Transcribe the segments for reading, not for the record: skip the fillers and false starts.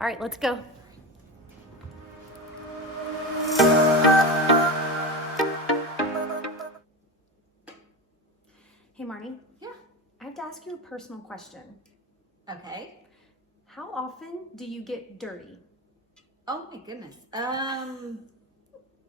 All right, let's go. Hey, Marnie. Yeah. I have to ask you a personal question. Okay. How often do you get dirty? Oh my goodness.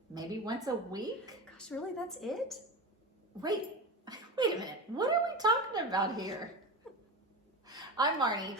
Maybe once a week? Gosh, really? That's it? Wait a minute. What are we talking about here? I'm Marnie.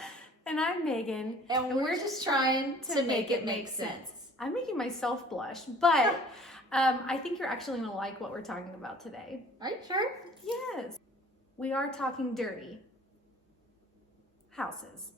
And I'm Megan. And we're just trying to make it make sense. I'm making myself blush, but I think you're actually going to like what we're talking about today. Are you sure? Yes. We are talking dirty houses.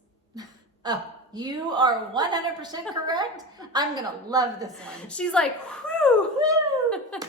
Oh, you are 100% correct. I'm going to love this one. She's like, whoo, whoo.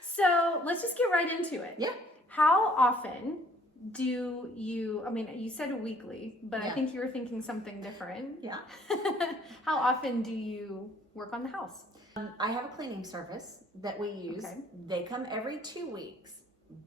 So let's just get right into it. Yeah. How often do you, you said weekly, but I Yeah. think you were thinking something different. Yeah. How often do you work on the house? I have a cleaning service that we use. Okay. They come every 2 weeks,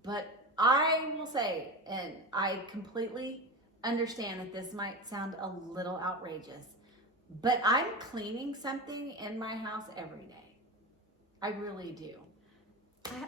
but I will say, and I completely understand that this might sound a little outrageous, but I'm cleaning something in my house every day. I really do.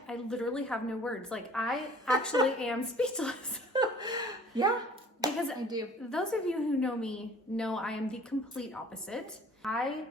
I literally have no words. Like, I actually am speechless. Yeah, Because I do. those of you who know me know I am the complete opposite. I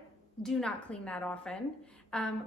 do not clean that often.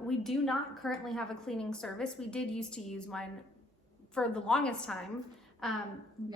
We do not currently have a cleaning service. We did used to use one for the longest time,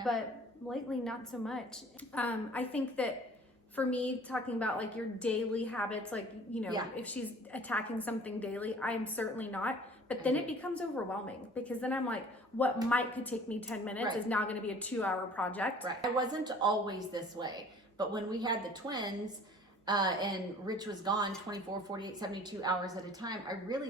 but lately not so much. I think that for me, talking about like your daily habits, like, if she's attacking something daily, I am certainly not. But then it becomes overwhelming because then I'm like, what could take me 10 minutes is now going to be a 2-hour project. Right. I wasn't always this way, but when we had the twins and Rich was gone 24, 48, 72 hours at a time, I really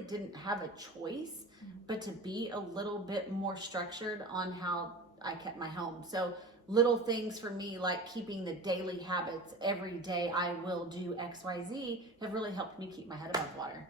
didn't have a choice but to be a little bit more structured on how I kept my home. So little things for me, like keeping the daily habits every day, I will do XYZ, have really helped me keep my head above water.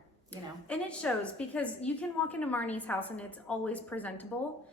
And it shows because you can walk into Marnie's house and it's always presentable.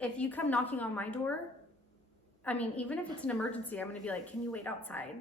If you come knocking on my door, even if it's an emergency, I'm going to be like, can you wait outside?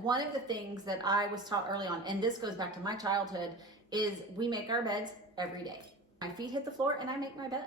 One of the things that I was taught early on, and this goes back to my childhood, is we make our beds every day. My feet hit the floor and I make my bed.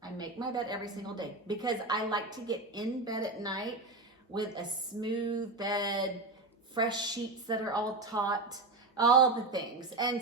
I make my bed every single day because I like to get in bed at night with a smooth bed, fresh sheets that are all taut, all the things. And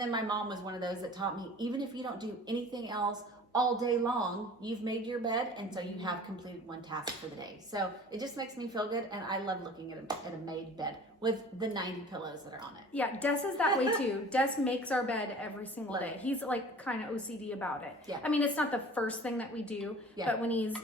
then my mom was one of those that taught me, even if you don't do anything else all day long, you've made your bed, and so you have completed one task for the day. So it just makes me feel good, and I love looking at a made bed with the 90 pillows that are on it. Yeah, Des is that way too. Des makes our bed every single day. He's like kind of OCD about it. Yeah. It's not the first thing that we do, but when he's,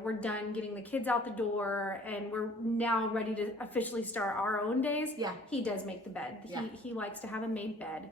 we're done getting the kids out the door and we're now ready to officially start our own days, he does make the bed. Yeah. He likes to have a made bed.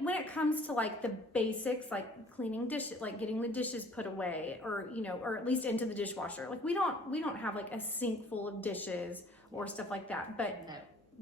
When it comes to like the basics, like cleaning dishes, like getting the dishes put away or at least into the dishwasher, like we don't have like a sink full of dishes or stuff like that, but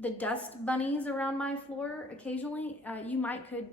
the dust bunnies around my floor occasionally, you could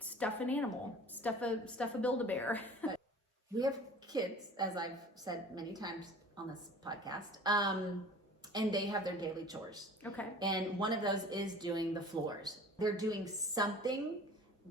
stuff an animal, stuff a Build-A-Bear. But we have kids, as I've said many times on this podcast, and they have their daily chores. Okay. And one of those is doing the floors. They're doing something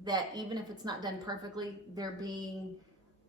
that even if it's not done perfectly,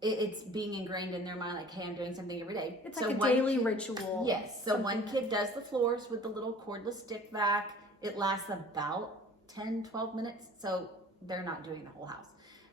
it's being ingrained in their mind, like, hey, I'm doing something every day. It's like a daily ritual. Yes. So one kid does the floors with the little cordless stick vac. It lasts about 10, 12 minutes. So they're not doing the whole house.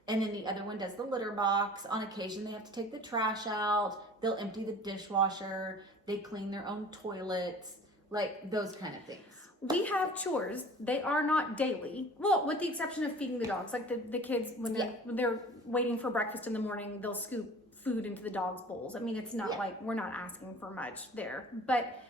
And then the other one does the litter box. On occasion, they have to take the trash out. They'll empty the dishwasher. They clean their own toilets, like those kind of things. We have chores. They are not daily. Well, with the exception of feeding the dogs. Like the kids, when they're waiting for breakfast in the morning, they'll scoop food into the dogs' bowls. It's not like we're not asking for much there. But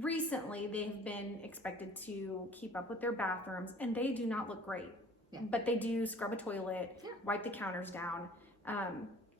recently, they've been expected to keep up with their bathrooms, and they do not look great. Yeah. But they do scrub a toilet, wipe the counters down,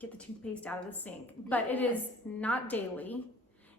get the toothpaste out of the sink. But it is not daily.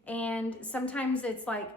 And sometimes it's like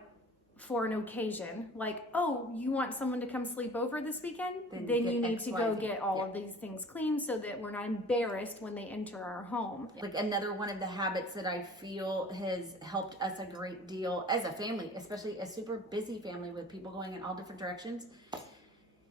for an occasion, like, oh, you want someone to come sleep over this weekend? Then get you need X, to Y, go Z. get all Yeah. of these things clean so that we're not embarrassed when they enter our home. Like another one of the habits that I feel has helped us a great deal as a family, especially a super busy family with people going in all different directions,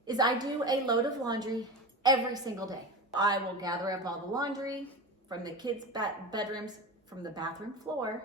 is I do a load of laundry every single day. I will gather up all the laundry from the kids' bedrooms, from the bathroom floor,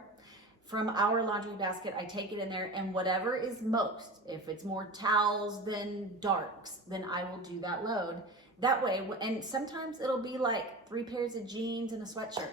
from our laundry basket. I take it in there, and whatever is most, if it's more towels than darks, then I will do that load. That way, and sometimes it'll be like 3 pairs of jeans and a sweatshirt.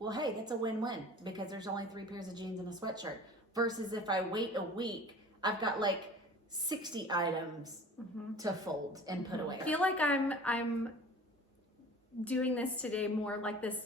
Well, hey, that's a win-win because there's only 3 pairs of jeans and a sweatshirt. Versus if I wait a week, I've got like 60 items to fold and put away. I feel like I'm doing this today more like this.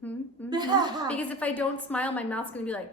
Because if I don't smile, my mouth's gonna be like,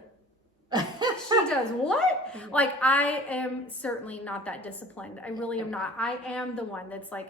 she does what? Like, I am certainly not that disciplined. I really am not. I am the one that's like,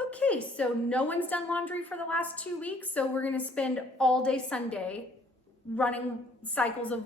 okay, so no one's done laundry for the last 2 weeks, so we're gonna spend all day Sunday running cycles of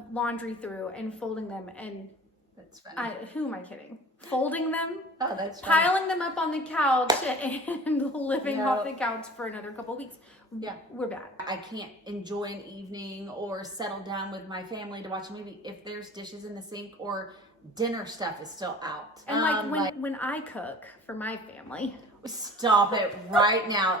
laundry through and folding them. And That's funny. who am I kidding? Folding them, Oh, that's funny. piling them up on the couch, and living Yeah. off the couch for another couple weeks. Yeah. We're bad. I can't enjoy an evening or settle down with my family to watch a movie if there's dishes in the sink or dinner stuff is still out. And when I cook for my family, Stop it right now.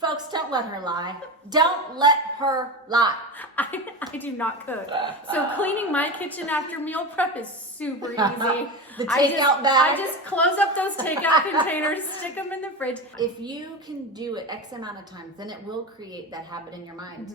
Folks, don't let her lie. Don't let her lie. I do not cook. So cleaning my kitchen after meal prep is super easy. The takeout bag. I just close up those takeout containers, stick them in the fridge. If you can do it X amount of times, then it will create that habit in your mind.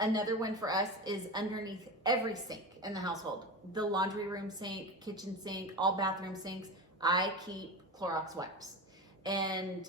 Another one for us is underneath every sink in the household. The laundry room sink, kitchen sink, all bathroom sinks, I keep Clorox wipes. And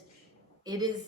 it is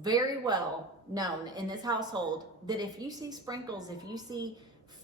very well known in this household that if you see sprinkles, if you see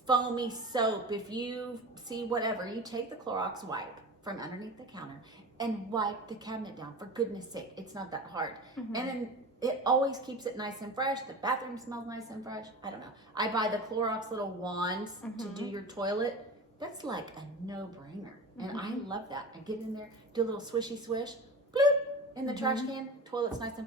foamy soap, if you see whatever, you take the Clorox wipe from underneath the counter and wipe the cabinet down. For goodness sake, it's not that hard. And then it always keeps it nice and fresh. The bathroom smells nice and fresh. I don't know. I buy the Clorox little wands to do your toilet. That's like a no-brainer. And I love that. I get in there, do a little swishy swish, bloop, in the trash can. Toilet's nice and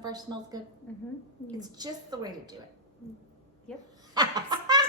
fresh, smells good. It's just the way to do it. Yep.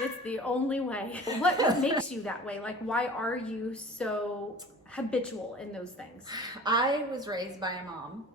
It's the only way. What makes you that way? Like, why are you so habitual in those things? I was raised by a mom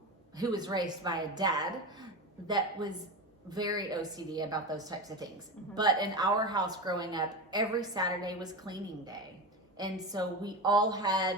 who was raised by a dad that was very OCD about those types of things. But in our house growing up, every Saturday was cleaning day. And so we all had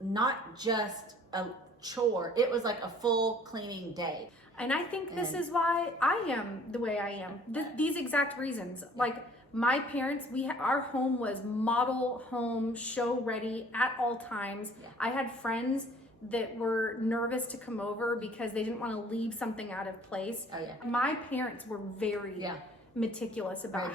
not just a chore, it was like a full cleaning day. And I think this is why I am the way I am. These exact reasons. Like, my parents, our home was model home, show ready at all times. I had friends that were nervous to come over because they didn't want to leave something out of place. My parents were very meticulous about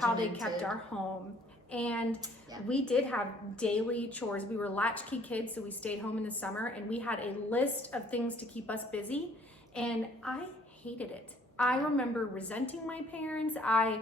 how they kept our home. And we did have daily chores. We were latchkey kids, so we stayed home in the summer, and we had a list of things to keep us busy, and I hated it. I remember resenting my parents. I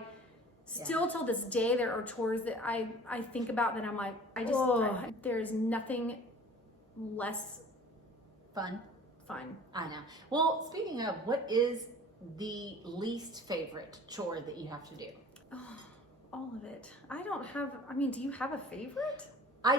still till this day, there are chores that I think about that I'm like, there is nothing less fun. I know. Well, speaking of, what is the least favorite chore that you have to do? All of it. Do you have a favorite? I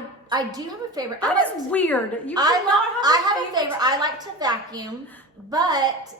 do have a favorite. That is weird. I have a favorite. I like to vacuum,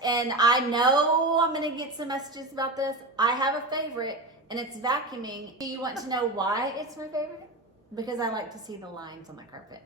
and I know I'm going to get some messages about this. I have a favorite, and it's vacuuming. Do you want to know why it's my favorite? Because I like to see the lines on the carpet.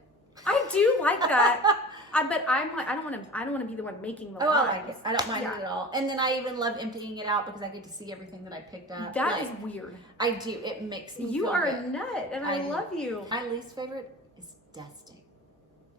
I do like that. But I'm like, I don't want to be the one making the lines. I like it. I don't mind it at all. And then I even love emptying it out because I get to see everything that I picked up. That is weird. I do. It makes me You feel are good. a nut, and I love you. My least favorite is dusting.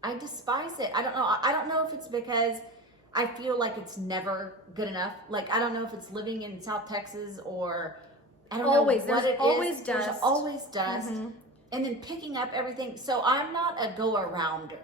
I despise it. I don't know. I don't know if it's because I feel like it's never good enough. Like, I don't know if it's living in South Texas or I don't know what it is. There's always dust. And then picking up everything. So I'm not a go-arounder.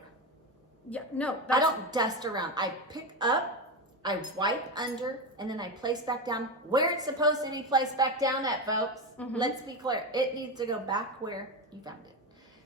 Yeah, no. I don't dust around. I pick up, I wipe under, and then I place back down where it's supposed to be placed back down at, folks. Let's be clear. It needs to go back where you found it.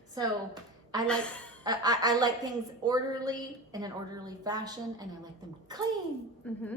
So I like I like things orderly, in an orderly fashion, and I like them clean. Mm-hmm.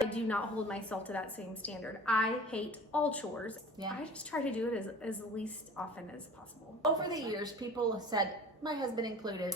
I do not hold myself to that same standard. I hate all chores. Yeah. I just try to do it as least often as possible. Over the years, people have said, my husband included,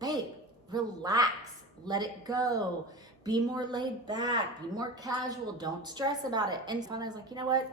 babe, relax, let it go, be more laid back, be more casual, don't stress about it. And finally I was like, you know what?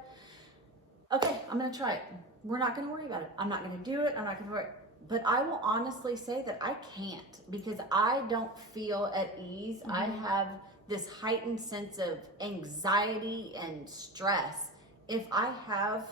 Okay, I'm gonna try it. We're not gonna worry about it. I'm not gonna do it. I'm not gonna worry. But I will honestly say that I can't, because I don't feel at ease. I have this heightened sense of anxiety and stress if I have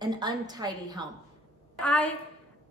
an untidy home.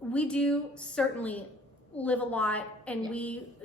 We do certainly live a lot, and we,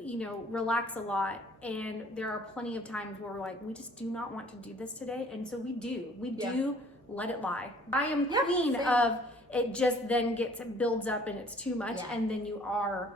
relax a lot. And there are plenty of times where we're like, we just do not want to do this today. And so we do let it lie. I am queen of it, just then builds up and it's too much. And then you are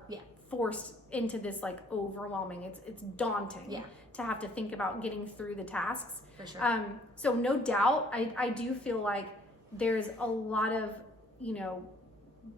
forced into this like overwhelming, it's daunting to have to think about getting through the tasks. For sure. So no doubt, I do feel like there's a lot of,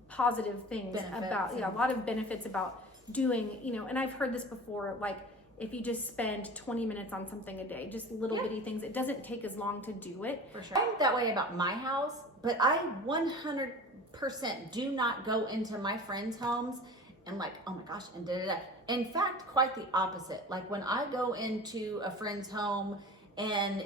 positive things about, a lot of benefits about doing, and I've heard this before, like if you just spend 20 minutes on something a day, just little bitty things, it doesn't take as long to do it. For sure. I'm that way about my house, but I 100% do not go into my friends' homes and like, oh my gosh, and da-da-da. In fact, quite the opposite. Like when I go into a friend's home and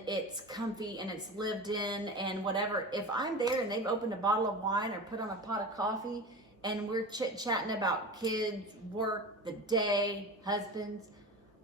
it's comfy and it's lived in and whatever, if I'm there and they've opened a bottle of wine or put on a pot of coffee and we're chit-chatting about kids, work, the day, husbands,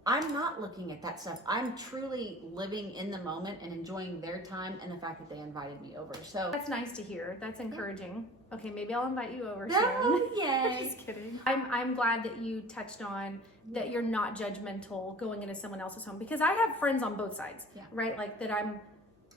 I'm not looking at that stuff. I'm truly living in the moment and enjoying their time and the fact that they invited me over. So that's nice to hear. That's encouraging. Okay, maybe I'll invite you over no, soon. yay. Just kidding. I'm glad that you touched on that you're not judgmental going into someone else's home, because I have friends on both sides, right? Like that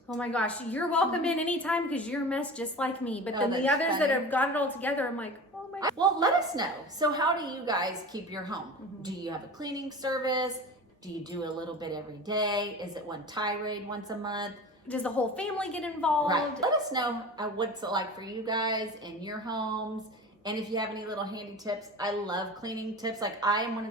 oh my gosh, you're welcome in anytime because you're a mess just like me. But then the others that have got it all together, I'm like, oh my God. Well, let us know. So how do you guys keep your home? Do you have a cleaning service? Do you do a little bit every day? Is it one tirade once a month? Does the whole family get involved? Right. Let us know what's it like for you guys in your homes. And if you have any little handy tips, I love cleaning tips. Like I am one of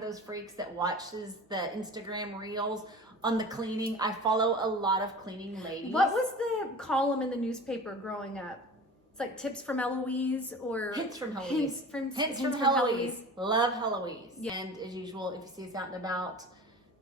those freaks that watches the Instagram reels on the cleaning. I follow a lot of cleaning ladies. What was the column in the newspaper growing up? It's like tips from Eloise or hints from Heloise. Hints from Heloise. Love Heloise. Yeah. And as usual, if you see us out and about,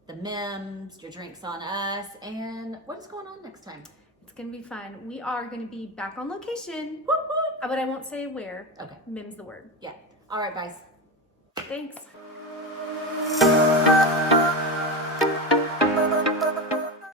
the memes, your drinks on us, and what is going on next time? It's gonna be fun. We are gonna be back on location. Woo woo. But I won't say where. Okay. Mim's the word. Yeah. All right, guys. Thanks.